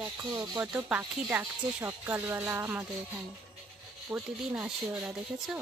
দেখো কত পাখি ডাকছে সকালবেলা আমাদের এখানে। প্রতিদিন আসে ওরা, দেখেছো?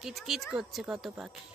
কিচকিচ করছে কত পাখি।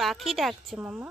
পাখি ডাকছে মামা।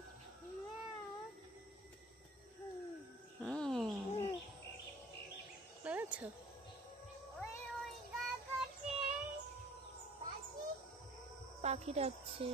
বুঝেছো? পাখি ডাকছে।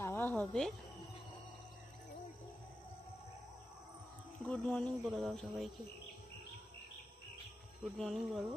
দেওয়া হবে। গুড মর্নিং বলে দাও সবাইকে। গুড মর্নিং বলো।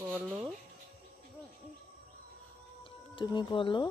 বলো, তুমি বলো।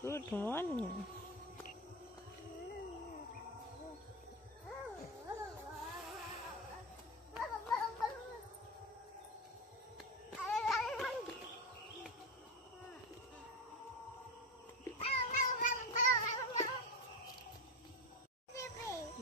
Good morning.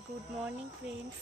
Good morning friends,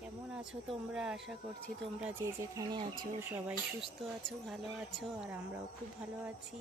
কেমন আছো তোমরা? আশা করছি তোমরা যে যেখানে আছো সবাই সুস্থ আছো, ভালো আছো, আর আমরাও খুব ভালো আছি।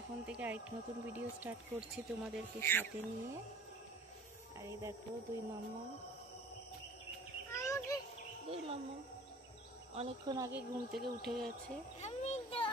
এখন থেকে আরেকটি নতুন ভিডিও স্টার্ট করছি তোমাদেরকে সাথে নিয়ে। আর এই দেখো দুই মাম্মা অনেকক্ষণ আগে ঘুম থেকে উঠে গেছে,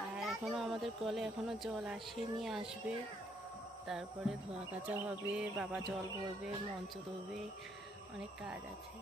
আর এখনো আমাদের কলে এখনো জল আসেনি, আসবে। তারপরে ধোয়া কাচা হবে, বাবা জল ভরবে, মঞ্চ ধোবে, অনেক কাজ আছে।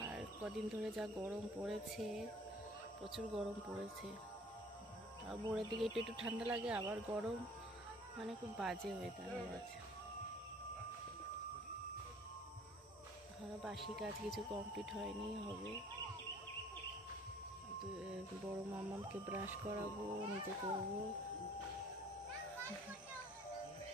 আর কদিন ধরে যা গরম পড়েছে, প্রচুর গরম পড়েছে। আর ভোরের দিকে একটু একটু ঠান্ডা লাগে, আবার গরম, মানে খুব বাজে ওয়েদার হয়ে আছে। এখনো বাসি কাজ কিছু কমপ্লিট হয়নি, হবে। বড় মামাকে ব্রাশ করাবো, নিজে করবো।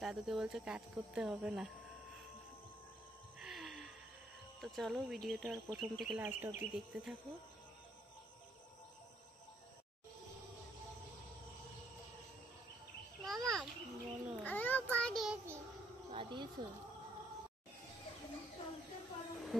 দাদুকে বলছে কাজ করতে হবে না। তো চলো ভিডিওটা আর প্রথম থেকে লাস্ট অবধি দেখতে থাকো। বলো, পা দিয়েছো?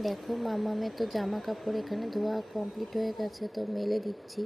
দেখো মামামের তো জামা কাপড় এখানে ধোয়া কমপ্লিট হয়ে গেছে, তো মেলে দিচ্ছি।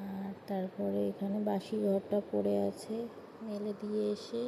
আর তারপরে এখানে বাসি ঘরটা পড়ে আছে, মেলে দিয়ে এসে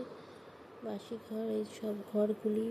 বাসি ঘর এই সব ঘরগুলি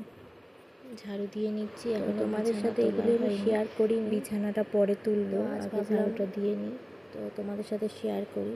ঝাড়ু দিয়ে নিচ্ছি। এখন তোমাদের সাথে এগুলো আমি শেয়ার করি, বিছানাটা পরে তুলবো, আগে ঝাড়ুটা দিয়ে নিই, তো তোমাদের সাথে শেয়ার করি।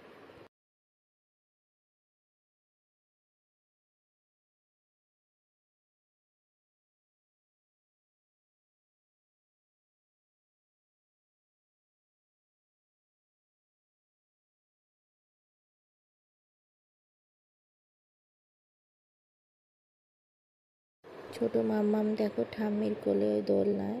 ছোট মাম্মাম দেখো ঠাম্মির কোলে ওই দোলনায়,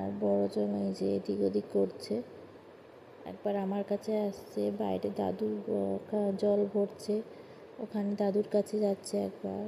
আর বড়জন এই যে এদিক ওদিক করছে। একবার আমার কাছে আসছে, বাইরে দাদু জল ভরছে, ওখানে দাদুর কাছে যাচ্ছে একবার।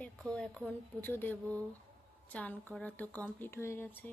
দেখো এখন পুজো দেব, চান করা তো কমপ্লিট হয়ে গেছে,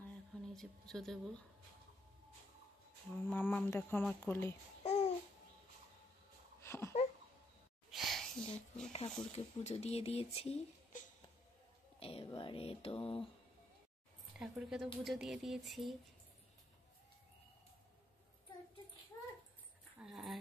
আর এখন এই যে পুজো দেব। মাম্মাম দেখো আমার কোলে। দেখো ঠাকুরকে পুজো দিয়ে দিয়েছি। এবারে তো ঠাকুরকে তো পুজো দিয়ে দিয়েছি, আর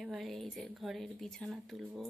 এবারে এই যে ঘরের বিছানা তুলবো।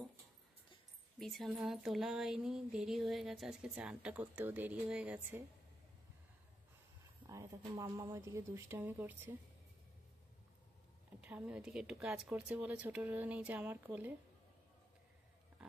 বিছানা তোলা হয়নি, দেরি হয়ে গেছে, আজকে চানটা করতেও দেরি হয়ে গেছে। আর দেখো মাম্মাম ওইদিকে দুষ্টামি করছে, আর ঠাম্মি ওইদিকে একটু কাজ করছে বলে ছোট নেই যে আমার কোলে।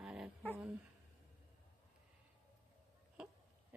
আর এখন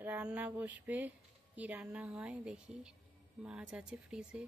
রান্না বসবে, কি রান্না হয় দেখি। মাছ আছে ফ্রিজে,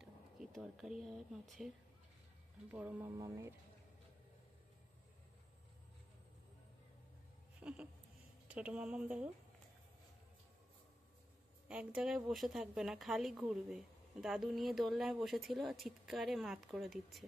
তো কি তরকারি হয় মাছের। বড় মাম্মামের ছোট মাম্মাম দেখো এক জায়গায় বসে থাকবে না, খালি ঘুরবে। দাদু নিয়ে দোলনায় বসেছিল, চিৎকারে মাত করে দিচ্ছে।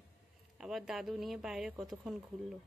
আবার দাদু নিয়ে বাইরে কতক্ষণ ঘুরলো।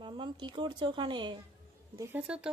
মাম্মাম কি করছে ওখানে দেখেছো তো?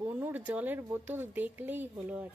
বনুর জলের বোতল দেখলেই হলো আর।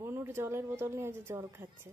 বনুর জলের বোতল নিয়ে যে জল খাচ্ছে।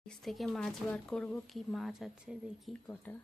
ফ্রিজ থেকে মাছ বার করব, কি মাছ আছে দেখি কটা,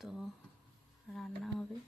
তো রান্না হবে।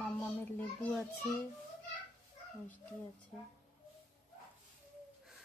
মামামের লেবু আছে, মিষ্টি আছে,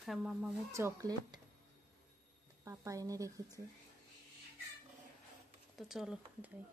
আর মামামের চকলেট পাপা এনে রেখেছে। তো চলো যাই।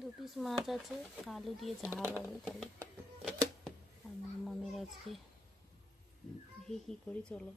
দু পিস মাছ আছে, আলু দিয়ে ঝাল হবে তাহলে। আর মামামের আজকে কী করি, চলো।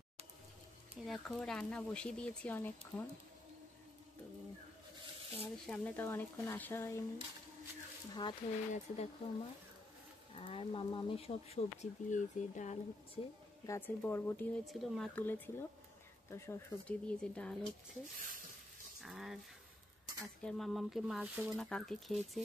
এ দেখো রান্না বসিয়ে দিয়েছি অনেকক্ষণ, তো তোমাদের সামনে তো অনেকক্ষণ আসা হয়নি। ভাত হয়ে গেছে দেখো আমার, আর মামামের সব সবজি দিয়ে, যে ডাল হচ্ছে, গাছের বরবটি হয়েছিল মা তুলেছিল, তো সব সবজি দিয়ে যে ডাল হচ্ছে। আর আজকে আর মামামকে মাছ দেবো না, কালকে খেয়েছে,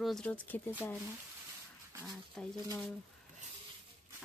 রোজ রোজ খেতে চায় না, আর তাই জন্য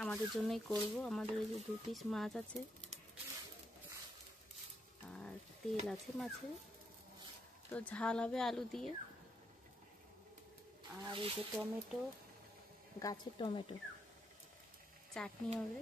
আমাদের জন্যই করব। আমাদের ওই যে 2 পিস মাছ আছে, আর তেল আছে মাছে, তো ঝাল হবে আলু দিয়ে। আর এই যে টমেটো, গাছের টমেটো, চাটনি হবে।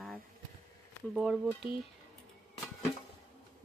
আর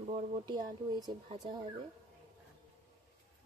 বরবটি আলু এই যে ভাজা হবে,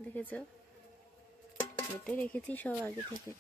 দেখেছো? কেটে রেখেছি সব আগে থেকে।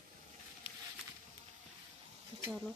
চলো,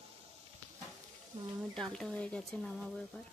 মামামের ডালটা হয়ে গেছে, নামাবো এবার।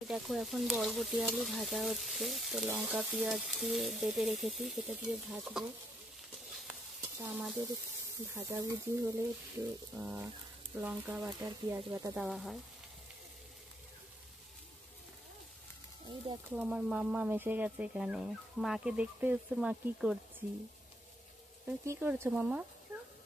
দেখো এখন বরবটি আলু ভাজা হচ্ছে, তো লঙ্কা পেঁয়াজ দিয়ে বেটে রেখেছি, সেটা দিয়ে ভাজবো। তা আমাদের ভাজাভুজি হলে একটু লঙ্কা বাটা আর পেঁয়াজ বাটা দেওয়া হয়। এই দেখো আমার মাম্মা এসে গেছে এখানে, মাকে দেখতে এসছে। মা কি করছি? তুমি কি করছো মামা?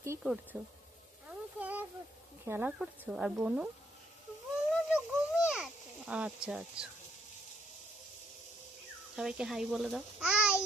কি করছো? খেলা করছো? আর বনু? আচ্ছা আচ্ছা, সবাইকে হাই বলে দাও। হাই।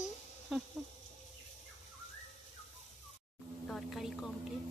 তরকারি কমপ্লিট।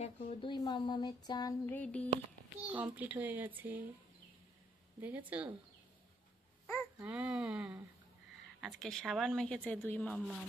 দেখো 2 মামামের চান রেডি, কমপ্লিট হয়ে গেছে, দেখেছো? হ্যাঁ, আজকে সাবান মেখেছে 2 মামাম,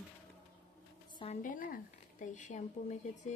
সানডে না, তাই শ্যাম্পু মেখেছে,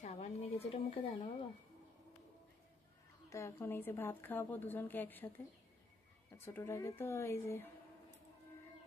সাবান মেখেছে। এটা মুখে দাও না বাবা। তো এখন এই যে ভাত খাওয়াবো দুজনকে একসাথে। আর ছোটোটাকে তো এই যে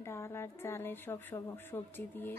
ডাল আর চালের সব সবজি দিয়ে,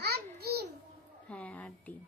হ্যাঁ, আর ডিম,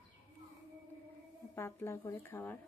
পাতলা করে খাওয়ার।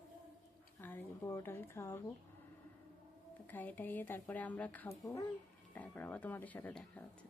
আর এই যে বড়োটাকে খাওয়াবো, তো খাইয়ে টাইয়ে তারপরে আমরা খাবো, তারপর আবার তোমাদের সাথে দেখা হচ্ছে।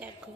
দেখো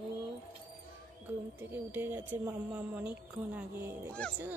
ঘুম থেকে উঠে গেছে মাম্মাম অনেকক্ষণ আগে, দেখেছো?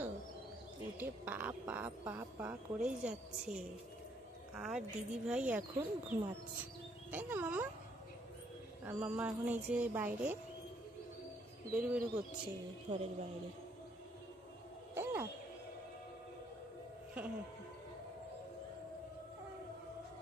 উঠে পা পা পা পা করেই যাচ্ছে। আর দিদি ভাই এখন ঘুমাচ্ছে, তাই না মামা? আর মাম্মা এখন এই যে বাইরে বেরু করছে, ঘরের বাইরে, তাই না?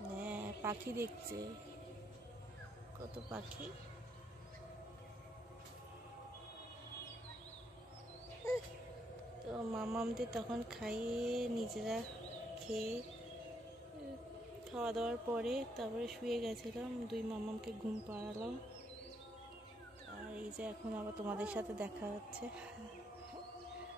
হ্যাঁ, পাখি দেখছে, কত পাখি। তো মামামদের তখন খাইয়ে নিজেরা খেয়ে খাওয়া দাওয়ার পরে তারপরে শুয়ে গেছিলাম, দুই মামামকে ঘুম পাড়ালাম। আর এই যে এখন আবার তোমাদের সাথে দেখা হচ্ছে।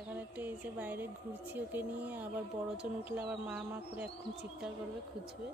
এখন একটু এই যে বাইরে ঘুরছি ওকে নিয়ে, আবার বড়জন উঠলে আবার মা মা করে এখন চিৎকার করবে, খুঁজবে।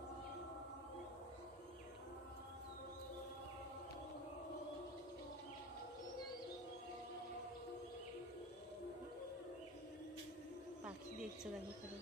পাখি দেখছো দেখো করে,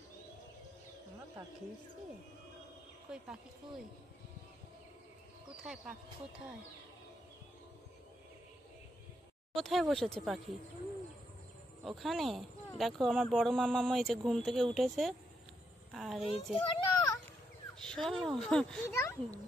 আমার পাখি এসছে। কই পাখি কই? কোথায় পাখি কোথায়? কোথায় বসেছে পাখি? ওখানে দেখো আমার বড় মামামা এই যে ঘুম থেকে উঠেছে। আর এই যে শোনো,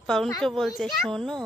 পাউনকে বলছে শোনো,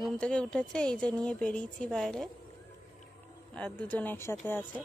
ঘুম থেকে উঠেছে, এই যে নিয়ে বেরিয়েছি বাইরে। আর দুজন একসাথে আছে।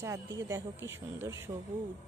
চারদিকে দেখো কি সুন্দর সবুজ।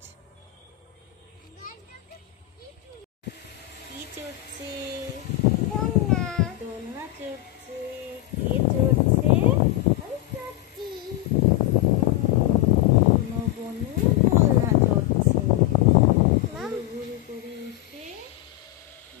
কি চড়ছে? দোলনা চড়ছে। কে চড়ছে? বনু দোলনা চড়ছে। ঘুরু ঘুরু করে এসে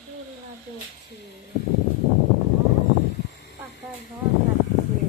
দোলনা চড়ছে। পাকা ঘর খাচ্ছে।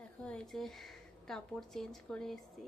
দেখো এই যে কাপড় চেঞ্জ করে এসেছি,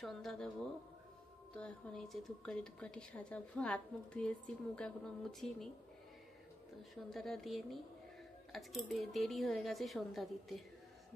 সন্ধ্যা দেবো। তো এখন এই যে ধূপকাঠি সাজাবো, হাত মুখ ধুয়ে এসেছি, মুখ এখনো মুছিনি। তো সন্ধ্যাটা দিয়ে নিই। আজকে দেরি হয়ে গেছে সন্ধ্যা দিতে।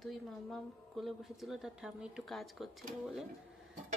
দুই মামাম কোলে বসেছিল, তার ঠাম্মি একটু কাজ করছিল বলে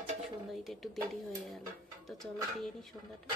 আজকে সন্ধ্যা দিতে একটু দেরি হয়ে গেল। তো চলো দিয়ে নিই সন্ধ্যাটা,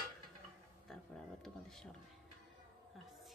তারপর আবার তোমাদের সামনে আসছি।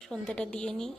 সন্ধ্যাটা দিয়ে নিই।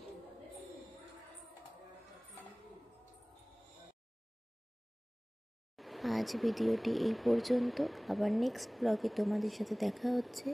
আজ ভিডিওটি এই পর্যন্ত, আবার নেক্সট ব্লগে তোমাদের সাথে দেখা হচ্ছে।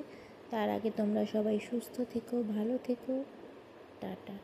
তার আগে তোমরা সবাই সুস্থ থেকো, ভালো থেকো, টাটা।